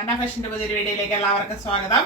അന്ന ഫാഷന്റെ പുതിയൊരു വീഡിയോയിലേക്ക് എല്ലാവർക്കും സ്വാഗതം.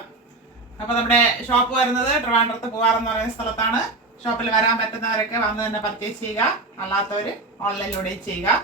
അപ്പോൾ നമ്മുടെ ഷോപ്പ് വരുന്നത് ട്രിവാൻഡ്രത്ത് പൂവാറെന്ന് പറയുന്ന സ്ഥലത്താണ്. ഷോപ്പിൽ വരാൻ പറ്റുന്നവരൊക്കെ വന്ന് തന്നെ പർച്ചേസ് ചെയ്യുക, അല്ലാത്തവർ ഓൺലൈനിലൂടെ ചെയ്യുക.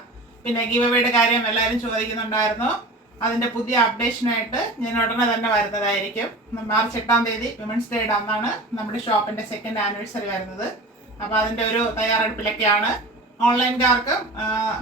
പിന്നെ ഗീവ് അവേയുടെ കാര്യം എല്ലാവരും ചോദിക്കുന്നുണ്ടായിരുന്നു. അതിന്റെ പുതിയ അപ്ഡേഷനായിട്ട് ഞാൻ ഉടനെ തന്നെ വരുന്നതായിരിക്കും. മാർച്ച് 8-ാം തീയതി വിമൻസ് ഡേയുടെ അന്നാണ് നമ്മുടെ ഷോപ്പിന്റെ 2nd ആനിവേഴ്സറി വരുന്നത്. അപ്പോൾ അതിന്റെ ഒരു തയ്യാറെടുപ്പിലൊക്കെയാണ്. ഓൺലൈൻകാർക്ക്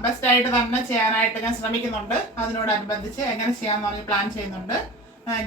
ബെസ്റ്റ് ആയിട്ട് തന്നെ ചെയ്യാനായിട്ട് ഞാൻ ശ്രമിക്കുന്നുണ്ട്. അതിനോടനുബന്ധിച്ച് എങ്ങനെ ചെയ്യാമെന്ന് പറഞ്ഞ് പ്ലാൻ ചെയ്യുന്നുണ്ട്.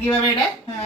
ഗീവ് അവേയുടെ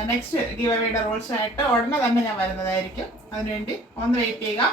നെക്സ്റ്റ് ഗീവ് അവേയുടെ റൂൾസായിട്ട് ഉടനെ തന്നെ ഞാൻ വരുന്നതായിരിക്കും. അതിനുവേണ്ടി ഒന്ന് വെയിറ്റ് ചെയ്യുക.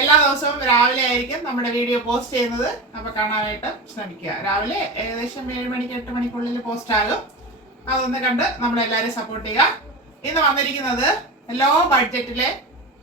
എല്ലാ ദിവസവും രാവിലെ ആയിരിക്കും നമ്മുടെ വീഡിയോ പോസ്റ്റ് ചെയ്യുന്നത്. അപ്പോൾ കാണാനായിട്ട് ശ്രമിക്കുക. രാവിലെ ഏകദേശം 7 മണിക്ക് 8 മണിക്കുള്ളിൽ പോസ്റ്റ് ആകും. അതൊന്ന് കണ്ട് നമ്മളെല്ലാവരും സപ്പോർട്ട് ചെയ്യുക. ഇന്ന് വന്നിരിക്കുന്നത് ലോ ബഡ്ജറ്റിലെ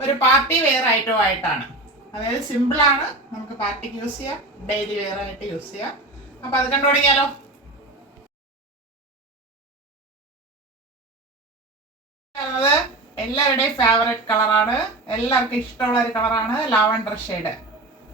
ഒരു പാർട്ടി വെയർ ഐറ്റം ആയിട്ടാണ്. അതായത് സിമ്പിളാണ്, നമുക്ക് പാർട്ടിക്ക് യൂസ് ചെയ്യാം, ഡെയിലി വെയർ ആയിട്ട് യൂസ് ചെയ്യാം. അപ്പോൾ അത് കണ്ടു തുടങ്ങിയാലോ. എല്ലാവരുടെയും ഫേവറേറ്റ് കളറാണ്, എല്ലാവർക്കും ഇഷ്ടമുള്ള ഒരു കളറാണ് ലാവൻഡർ ഷെയ്ഡ്.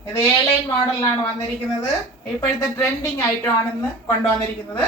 ഇത് A-line മോഡലിലാണ് വന്നിരിക്കുന്നത്. ഇപ്പോഴത്തെ ട്രെൻഡിങ് ഐറ്റം ആണെന്ന് കൊണ്ടുവന്നിരിക്കുന്നത്.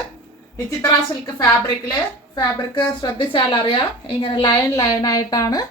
വിചിത്ര സിൽക്ക് ഫാബ്രിക് ശ്രദ്ധിച്ചാൽ അറിയാം, ഇങ്ങനെ ലൈൻ ആയിട്ടാണ്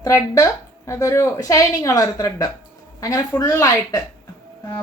ത്രെഡ്. അതൊരു ഷൈനിങ് ഉള്ള ഒരു ത്രെഡ്. അങ്ങനെ ഫുള്ളായിട്ട്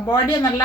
ബോഡി എന്നല്ല,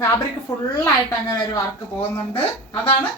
ഫാബ്രിക് ഫുള്ളായിട്ട് അങ്ങനെ ഒരു വർക്ക് പോകുന്നുണ്ട്. അതാണ്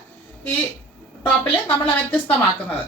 ഈ ടോപ്പിൽ നമ്മളെ വ്യത്യസ്തമാക്കുന്നത്.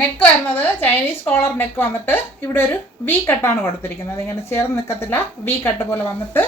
നെക്ക് വരുന്നത് ചൈനീസ് കോളർ നെക്ക് വന്നിട്ട് ഇവിടെ ഒരു വി കട്ടാണ് കൊടുത്തിരിക്കുന്നത്. ഇങ്ങനെ ചേർന്ന് നിൽക്കത്തില്ല, വി കട്ട് പോലെ വന്നിട്ട്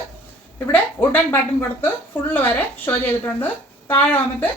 ഇവിടെ വുഡൻ ബട്ടൺ കൊടുത്ത് ഫുള്ള് വരെ ഷോ ചെയ്തിട്ടുണ്ട്. താഴെ വന്നിട്ട്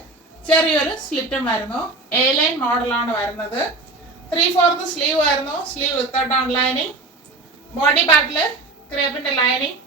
ചെറിയൊരു സ്ലിറ്റും വരുന്നു. A-line മോഡലാണ് വരുന്നത്. 3/4 സ്ലീവ് വരുന്നു. Sleeve without own lining. Body പാർട്ടിൽ ക്രേപ്പിന്റെ ലൈനിങ്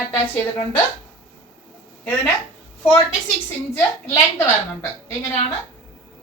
അറ്റാച്ച് ചെയ്തിട്ടുണ്ട്. ഇതിന് 46 ഇഞ്ച് ലെങ്ത് വരുന്നുണ്ട്. ഇങ്ങനെയാണ്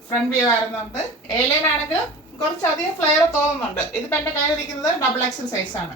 ഫ്രണ്ട് വ്യൂ വരുന്നുണ്ട്. A-line ആണെങ്കിൽ കുറച്ചധികം ഫ്ലെയർ തോന്നുന്നുണ്ട്. ഇതിപ്പോൾ എൻ്റെ കയ്യിലിരിക്കുന്നത് XXL സൈസാണ്.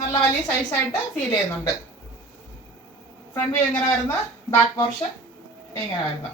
നല്ല വലിയ സൈസായിട്ട് ഫീൽ ചെയ്യുന്നുണ്ട്. ഫ്രണ്ട് വ്യൂ ഇങ്ങനെ വരുന്ന, ബാക്ക് പോർഷൻ ഇങ്ങനെ വരുന്നു.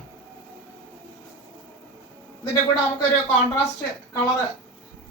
ഇതിൻ്റെ കൂടെ നമുക്കൊരു കോൺട്രാസ്റ്റ് കളർ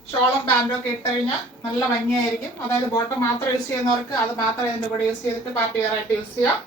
ഷോളും പാൻറ്റും ഒക്കെ ഇട്ട് കഴിഞ്ഞാൽ നല്ല ഭംഗിയായിരിക്കും. അതായത് ബോട്ടം മാത്രം യൂസ് ചെയ്യുന്നവർക്ക് അത് മാത്രം ഇതിൻ്റെ കൂടെ യൂസ് ചെയ്തിട്ട് പാർട്ടി വെയർ ആയിട്ട് യൂസ് ചെയ്യാം.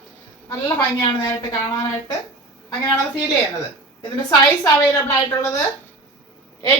നല്ല ഭംഗിയാണ് നേരിട്ട് കാണാനായിട്ട്. അങ്ങനെയാണ് അത് ഫീൽ ചെയ്യുന്നത്. ഇതിന്റെ സൈസ് അവൈലബിൾ ആയിട്ടുള്ളത്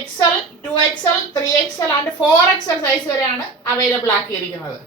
XL, 2XL, 3XL and 4XL size വരെയാണ് അവൈലബിൾ ആക്കിയിരിക്കുന്നത്.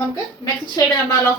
നമുക്ക് നെക്സ്റ്റ് ഷെയ്ഡ് കണ്ടാലോ.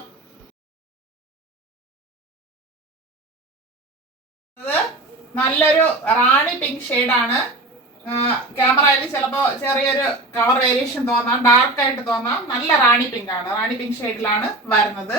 നല്ലൊരു റാണി പിങ്ക് ഷെയ്ഡാണ്. ക്യാമറയിൽ ചിലപ്പോൾ ചെറിയൊരു കളർ വേരിയേഷൻ തോന്നാം, ഡാർക്ക് ആയിട്ട് തോന്നാം. നല്ല റാണി പിങ്ക് ആണ്. റാണി പിങ്ക് ഷെയ്ഡിലാണ് വരുന്നത്.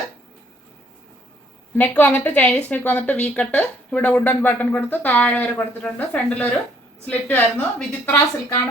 നെക്ക് വന്നിട്ട് ചൈനീസ് നെക്ക് വന്നിട്ട് വി കട്ട്. ഇവിടെ വുഡൻ ബട്ടൺ കൊടുത്ത് താഴെ വരെ കൊടുത്തിട്ടുണ്ട്. ഫ്രണ്ടിലൊരു സ്ലിറ്റ് വരുന്നു. വിചിത്ര സിൽക്കാണ്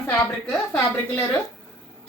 ഫാബ്രിക്കിലൊരു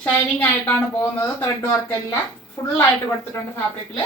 ഷൈനിങ് ആയിട്ടാണ് പോകുന്നത്. ത്രെഡ് വർക്ക് എല്ലാം ഫുള്ളായിട്ട് കൊടുത്തിട്ടുണ്ട് ഫാബ്രിക്കിൽ.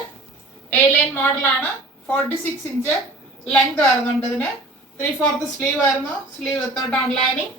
A-line മോഡലാണ്. 46 ഇഞ്ച് ലെങ്ത് വരുന്നുണ്ട്. ഇതിന് 3/4 സ്ലീവ് വരുന്നു. Sleeve without own lining.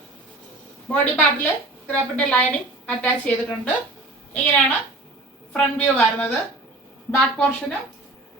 Body പാർട്ടിൽ ക്രേപ്പിന്റെ ലൈനിങ് അറ്റാച്ച് ചെയ്തിട്ടുണ്ട്. ഇങ്ങനെയാണ് ഫ്രണ്ട് വ്യൂ വരുന്നത്. ബാക്ക് പോർഷനും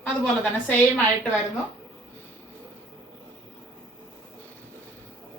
അതുപോലെ തന്നെ സെയിം ആയിട്ട് വരുന്നു.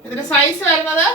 ഇതിന്റെ സൈസ് വരുന്നത്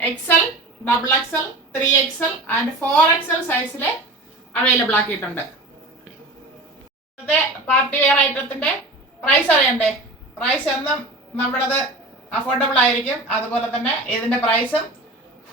XL, XXL, 3XL and 4XL സൈസിൽ അവൈലബിൾ ആക്കിയിട്ടുണ്ട്. പാർട്ടി വെയർ ഐറ്റത്തിന്റെ പ്രൈസ് അറിയണ്ടേ? പ്രൈസ് എന്നും നമ്മുടേത് അഫോർഡബിൾ ആയിരിക്കും. അതുപോലെ തന്നെ ഇതിന്റെ പ്രൈസും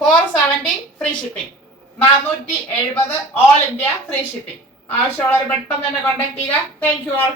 470 free shipping, 470 all India free shipping. ആവശ്യമുള്ളവർ പെട്ടെന്ന് തന്നെ കോൺടാക്ട് ചെയ്യുക. Thank you all.